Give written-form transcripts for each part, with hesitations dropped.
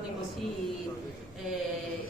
giorni così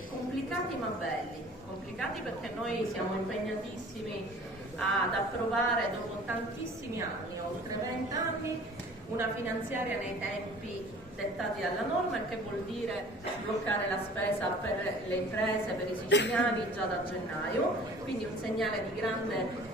complicati ma belli. Complicati perché noi siamo impegnatissimi ad approvare dopo tantissimi anni, oltre 20 anni, una finanziaria nei tempi dettati dalla norma, il che vuol dire bloccare la spesa per le imprese, per i siciliani già da gennaio, quindi un segnale di grande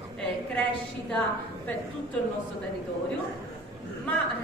crescita per tutto il nostro territorio, ma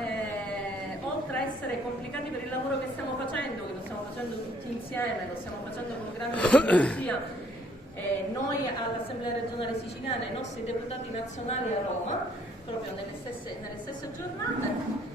oltre a essere complicati per il lavoro che stiamo facendo, che lo stiamo facendo tutti insieme, lo stiamo facendo con grande energia, noi all'Assemblea regionale siciliana, i nostri deputati nazionali a Roma, proprio nelle stesse giornate,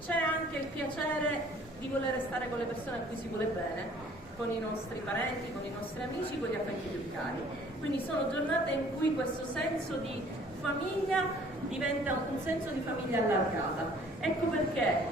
c'è anche il piacere di voler stare con le persone a cui si vuole bene, con i nostri parenti, con i nostri amici, con gli affetti più cari. Quindi sono giornate in cui questo senso di famiglia diventa un senso di famiglia allargata. Ecco perché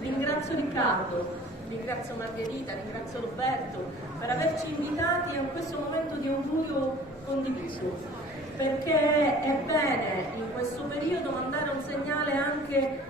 ringrazio Riccardo, ringrazio Margherita, ringrazio Roberto per averci invitati a questo momento di augurio condiviso, perché è bene in questo periodo mandare un segnale anche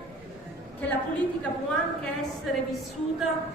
che la politica può anche essere vissuta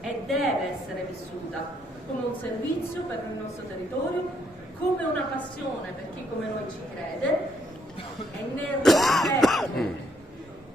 e deve essere vissuta come un servizio per il nostro territorio, come una passione per chi come noi ci crede e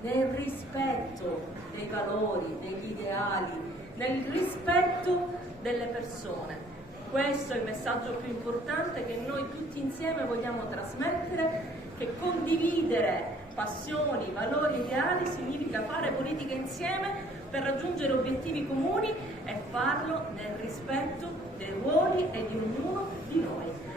nel rispetto dei valori, degli ideali, nel rispetto delle persone. Questo è il messaggio più importante che noi tutti insieme vogliamo trasmettere, che condividere passioni, valori, ideali significa fare politica insieme per raggiungere obiettivi comuni e farlo nel rispetto dei ruoli e di ognuno di noi.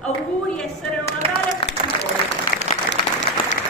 Auguri e sereno Natale!